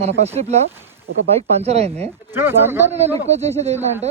మన first trip లో ఒక బైక్ పంచర్ అయింది. సో అందరినీ నేను రిక్వెస్ట్ చేసేది ఏంటంటే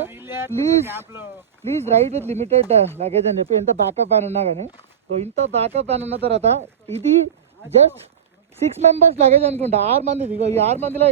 please ride with limited luggage అని చెప్పి, ఎంత బ్యాకప్ ప్యాన్ ఉన్నా కానీ. సో ఇంత బ్యాకప్ ప్యాన్ ఉన్న తర్వాత ఇది జస్ట్ 6 మెంబర్స్ లగేజ్ అనుకుంటా, 6 మంది. ఇగో ఈ 6 మందిలో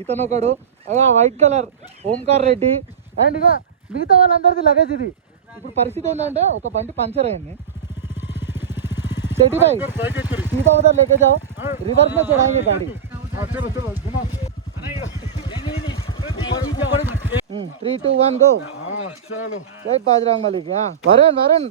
ఇతనొకడు white colour Omkar Reddy and ఇక మిగతా వాళ్ళందరిది లగేజ్ ఇది. ఇప్పుడు పరిస్థితి ఏంటంటే ఒక బండి పంచర్ అయింది. सेठी भाई सीधा उधर लेके जाओ, रिवर्स में चढ़ाएंगे गाड़ी. 3, 2, 1 गो. जय बजरंगबली. వరుణ్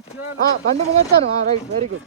బండి ముగొచ్చాను. Right, very good.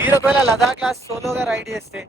మీరు ఒకవేళ లదాఖ్ లా సోలోగా రైడ్ చేస్తే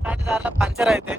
ఇలాంటి దాంట్లో పంచర్ అయితే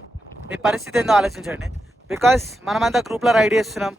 మీ పరిస్థితి ఏందో ఆలోచించండి. బికాస్ మనమంతా గ్రూప్లో రైడ్ చేస్తున్నాం.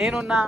నేనున్నా,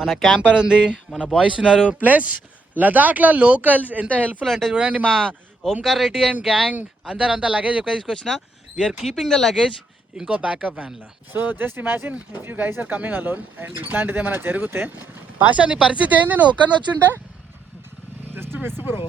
మన క్యాంపర్ ఉంది, మన బాయ్స్ ఉన్నారు. ప్లస్ లదాఖ్లో లోకల్స్ ఎంత హెల్ప్ఫుల్ అంటే చూడండి, మా ఓంకార్ రెడ్డి అండ్ గ్యాంగ్ అంతా లగేజ్ ఎక్కువ తీసుకొచ్చిన, వీఆర్ కీపింగ్ ద లగేజ్ ఇంకో బ్యాకప్ వ్యాన్లో. So just imagine if you guys are coming alone and ఇట్లాంటిది ఏమైనా జరిగితే. భాష నీ పరిస్థితి ఏంది? నువ్వు ఒక్కరిని వచ్చుంటే జస్ట్ మిస్ బ్రో.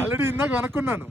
ఆల్రెడీ ఇందాక అనుకున్నాను,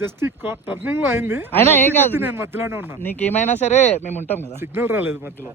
జస్ట్ టర్నింగ్ లో అయింది. అయినా ఏం కాదు, నేను మధ్యలోనే ఉన్నాను. నీకేమైనా సరే మేము ఉంటాం కదా. సిగ్నల్ రాలేదు మధ్యలో.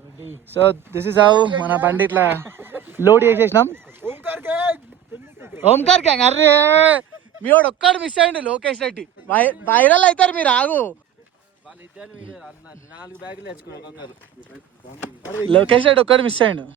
సో దిస్ ఇస్ హౌ మన బండి ఇట్లా లోడ్ చేసేసినాం. ఓంకార్ గ్యాంగ్. అరే మీ వాడు ఒక్కడు మిస్ అయ్యండి, లోకేష్ రెడ్డి. వైరల్ అవుతారు మీరు. ఆగు, లోకేష్ రెడ్డి ఒక్కడు మిస్ అయ్యండు.